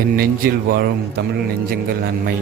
என் நெஞ்சில் வாழும் தமிழ் நெஞ்சங்கள் நன்மை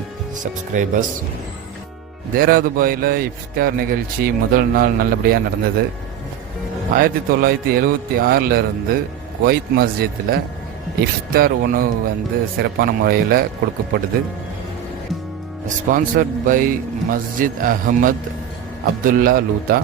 சப்ஸ்கிரைபர்ஸ். தேராதுபாயில் இஃப்தார் நிகழ்ச்சி முதல் நாள் நல்லபடியாக நடந்தது. 1976 இருந்து குவைத் மஸ்ஜித்தில் இஃப்தார் உணவு சிறப்பான முறையில் கொடுக்கப்படுது. Sponsored by Masjid Ahmad Abdullah Lootah.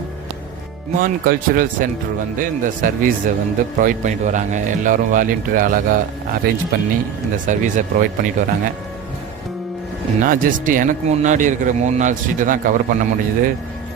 Iman cultural centre இந்த சர்வீஸை ப்ரொவைட் பண்ணிட்டு வராங்க. எல்லோரும் வாலண்டியர் அழகாக அரேஞ்ச் பண்ணி இந்த சர்வீஸை ப்ரொவைட் பண்ணிட்டு வராங்க. நான் எனக்கு முன்னாடி இருக்கிற 3-4 ஸ்ட்ரீட்டை தான் கவர் பண்ண முடியுது.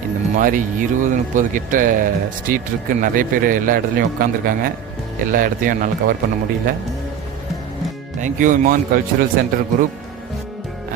இந்த மாதிரி 20-30 கிட்ட ஸ்ட்ரீட் இருக்குது. நிறைய பேர் எல்லா இடத்துலையும் உட்காந்துருக்காங்க. எல்லா இடத்தையும் என்னால் கவர் பண்ண முடியல. Thank you Iman cultural centre group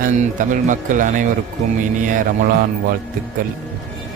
and Tamil மக்கள் அனைவருக்கும் இனிய ரமலான் வாழ்த்துக்கள்.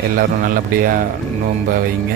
எல்லோரும் நல்லபடியாக நோன்பை வைங்க.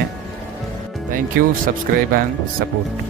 தேங்க்யூ. Subscribe and support.